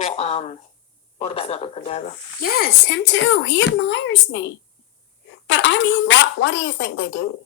Well, what about Dr. Cordova? Yes, him too. He admires me. But I mean, Why do you think they do?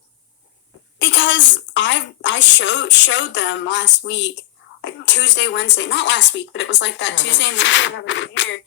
because I showed them last week, like Tuesday, Wednesday, not last week, but it was like that Tuesday and Wednesday when I was there.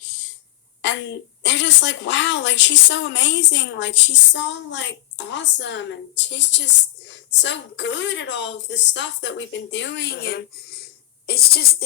And they're just like, wow, like she's so amazing, like she's so like awesome, and she's just so good at all of this stuff that we've been doing, and it's just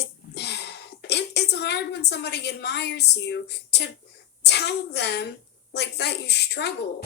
it's hard when somebody admires you to tell them like that you struggle.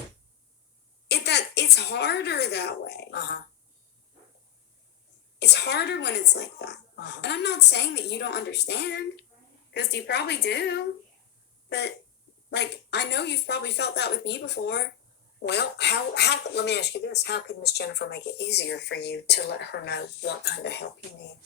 It's harder that way. It's harder when it's like that. And I'm not saying that you don't understand, because you probably do. But like, I know you've probably felt that with me before. Well, how let me ask you this: how could Miss Jennifer make it easier for you to let her know what kind of help you need?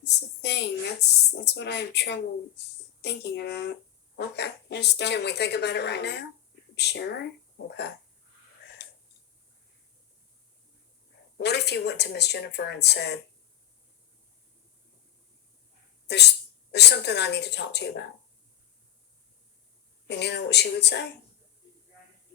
That's the thing. That's what I have trouble thinking about. Okay. I just don't. Can we think about it right now? Sure. Okay. What if you went to Miss Jennifer and said, there's something I need to talk to you about? And you know what she would say?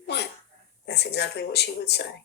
What? That's exactly what she would say.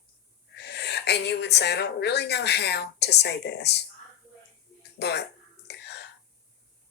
And you would say, I don't really know how to say this, but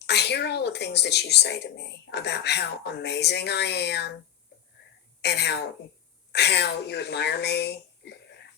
I hear all the things that you say to me about how amazing I am and how you admire me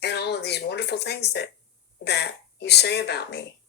and all of these wonderful things that you say about me.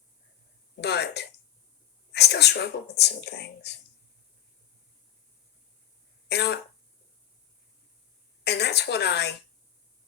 But I still struggle with some things. And that's what I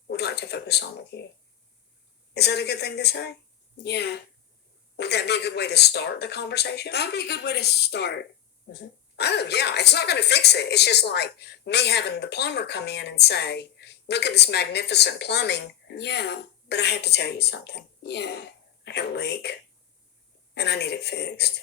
would like to focus on with you. Is that a good thing to say? Yeah. Would that be a good way to start the conversation? That would be a good way to start. Oh, yeah. It's not going to fix it. It's just like me having the plumber come in and say, look at this magnificent plumbing. Yeah. But I have to tell you something. Yeah. I got a leak, and I need it fixed.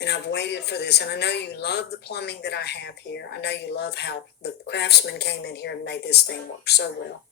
And I've waited for this, and I know you love the plumbing that I have here. I know you love how the craftsman came in here and made this thing work so well.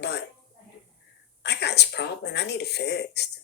But I got this problem, and I need it fixed.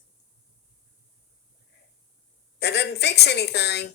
That doesn't fix anything.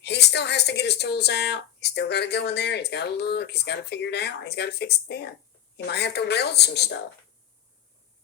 He still has to get his tools out. He's still got to go in there. He's got to look. He's got to figure it out. He's got to fix it then. He might have to weld some stuff.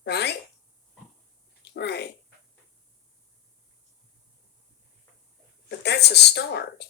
Right? Right. But that's a start.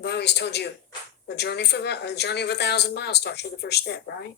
I've always told you, a journey of 1,000 miles starts with the first step, right?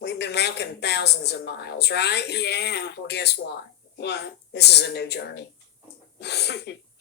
We've been walking thousands of miles, right? Yeah. Well, guess what? What? This is a new journey.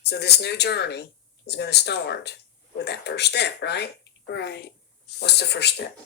So this new journey is going to start with that first step, right? Right. What's the first step?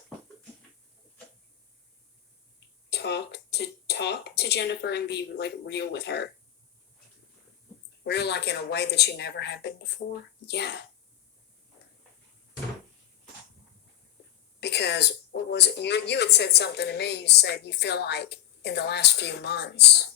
Talk to Jennifer and be like real with her. Real, like in a way that you never have been before? Yeah. Because, what was it? You had said something to me. You said you feel like in the last few months,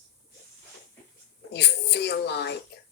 you feel like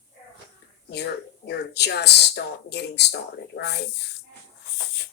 you're just getting started, right?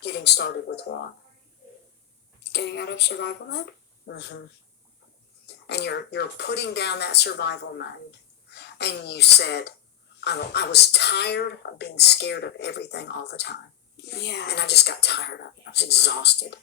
Getting started with what? Getting out of survival mode? Mm-hmm. And you're putting down that survival mode. And you said, I was tired of being scared of everything all the time. Yeah. And I just got tired of it. I was exhausted.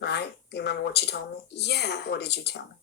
Right? You remember what you told me? Yeah. What did you tell me?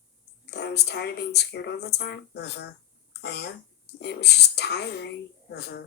That I was tired of being scared all the time. Mm-hmm. And? It was just tiring. Mm-hmm.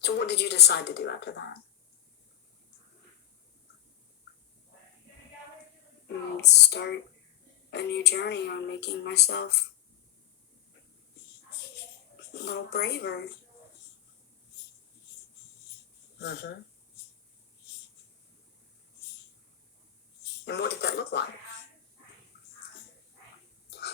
So what did you decide to do after that? Start a new journey on making myself a little braver. Mm-hmm. And what did that look like?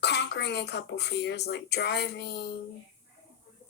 Conquering a couple fears, like driving.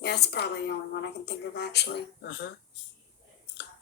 Yeah, that's probably the only one I can think of, actually. Mm-hmm.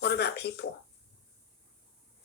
What about people?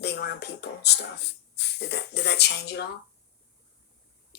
Being around people and stuff. Did that change at all?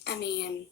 I mean,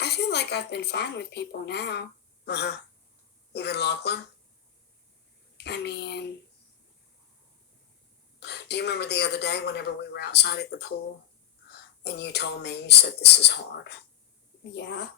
I feel like I've been fine with people now. Uh-huh. Even Lachlan? I mean... Do you remember the other day whenever we were outside at the pool And you told me, you said this is hard Yeah.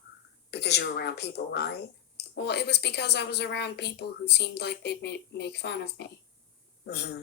because you're around people, right? Well, it was because I was around people who seemed like they'd make fun of me. Mm-hmm.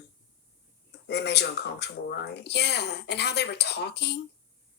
It made you uncomfortable, right? Yeah, and how they were talking.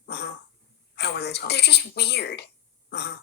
Uh-huh. How were they talking? They're just weird. Uh-huh.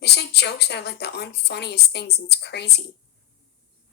They say jokes that are like the unfunniest things, and it's crazy.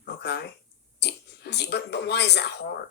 Okay. But why is that hard?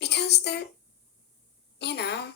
Because they're, you know,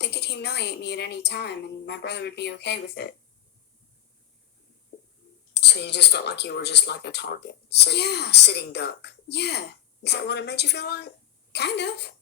they could humiliate me at any time, and my brother would be okay with it. So you just felt like you were just like a target, sitting duck. Yeah. Is that what it made you feel like? Kind of.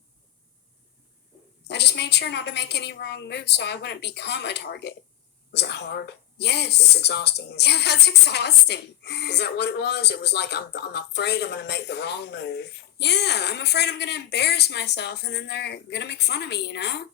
I just made sure not to make any wrong moves so I wouldn't become a target. Was that hard? Yes. It's exhausting, isn't it? Yeah, that's exhausting. Is that what it was? It was like, I'm afraid I'm going to make the wrong move. Yeah, I'm afraid I'm going to embarrass myself, and then they're going to make fun of me, you know?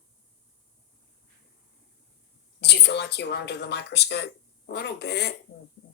Did you feel like you were under the microscope? A little bit. Mm-hmm.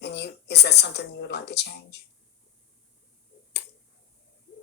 And is that something you would like to change?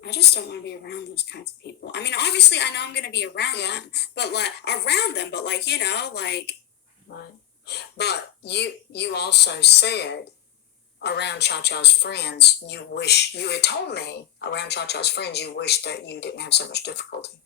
I just don't want to be around those kinds of people. I mean, obviously, I know I'm going to be around them, but like, you know, like. Right. But you also said around Cha-Cha's friends, you had told me around Cha-Cha's friends, you wish that you didn't have so much difficulty.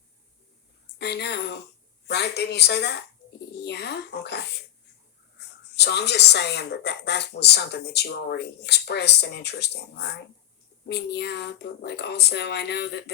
I know. Right? Didn't you say that? Yeah. Okay. So I'm just saying that was something that you already expressed an interest in, right? I mean, yeah, but like also I know that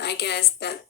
I guess that,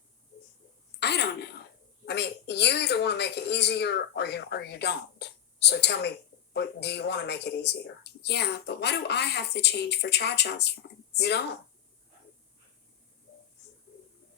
I don't know. I mean, you either want to make it easier or you don't. So tell me, what do you want to make it easier? Yeah, but why do I have to change for Cha-Cha's friends? You don't.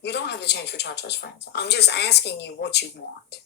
You don't have to change for Cha-Cha's friends. I'm just asking you what you want.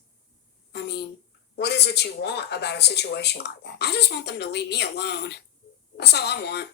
I mean, what is it you want about a situation like that? I just want them to leave me alone. That's all I want.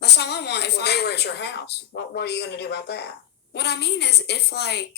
That's all I want. Well, they were at your house. What are you going to do about that? What I mean is, if I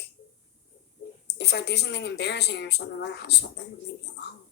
do something embarrassing or something, like, I just want them to leave me alone.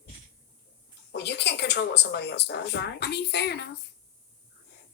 Well, you can't control what somebody else does, right? I mean, fair enough.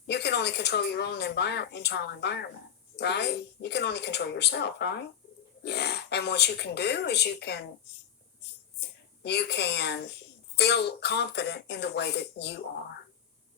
You can only control your own internal environment, right? Mm-hmm. You can only control yourself, right? Yeah. And what you can do is you can feel confident in the way that you are,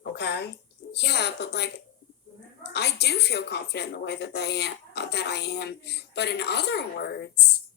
okay? Yeah, but like, I do feel confident in the way that I am. But in other words,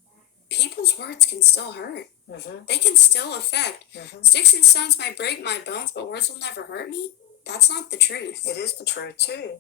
people's words can still hurt. Mm-hmm. They can still affect. Mm-hmm. Sticks and stones might break my bones, but words will never hurt me. That's not the truth. It is the truth, too.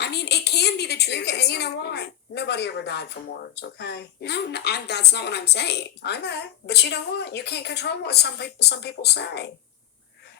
I mean, it can be the truth. And you know what? Nobody ever died from words, okay? No, that's not what I'm saying. I know. But you know what? You can't control what some people say.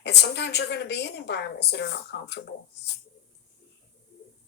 And sometimes you're going to be in environments that are not comfortable.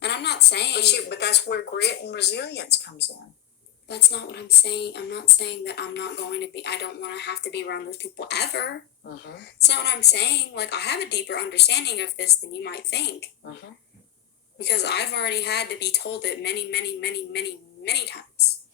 And I'm not saying... But that's where grit and resilience comes in. That's not what I'm saying. I'm not saying that I'm not going to be... I don't want to have to be around those people ever. Mm-hmm. It's not what I'm saying. Like, I have a deeper understanding of this than you might think. Mm-hmm. Because I've already had to be told it many, many, many, many, many times.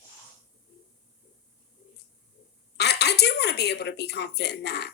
I do want to be able to be confident in that,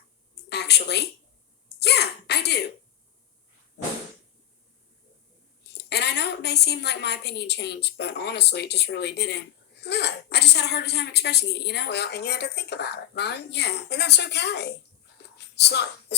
actually. Yeah, I do. And I know it may seem like my opinion changed, but honestly, it just really didn't. No. I just had a harder time expressing it, you know? Well, and you had to think about it, right? Yeah. And that's okay. It's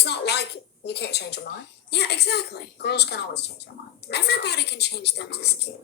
not like you can't change your mind. Yeah, exactly. Girls can always change their mind. Everybody can change their mind.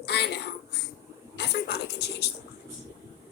I know. Everybody can change their mind.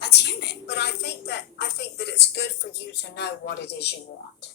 That's human. But I think that it's good for you to know what it is you want.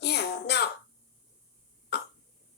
Yeah. Now,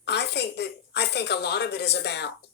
I think a lot of it is about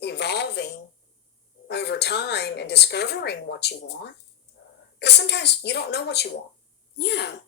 evolving over time and discovering what you want. Because sometimes you don't know what you want. Yeah.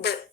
But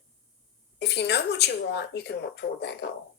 if you know what you want, you can work toward that goal.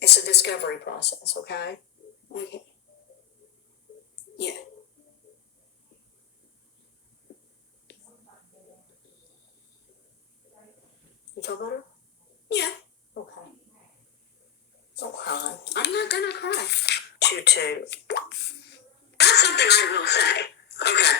It's a discovery process, okay? Okay. Yeah. You feel better? Yeah. Okay. Don't cry. I'm not gonna cry. You too. That's something I will say. Okay.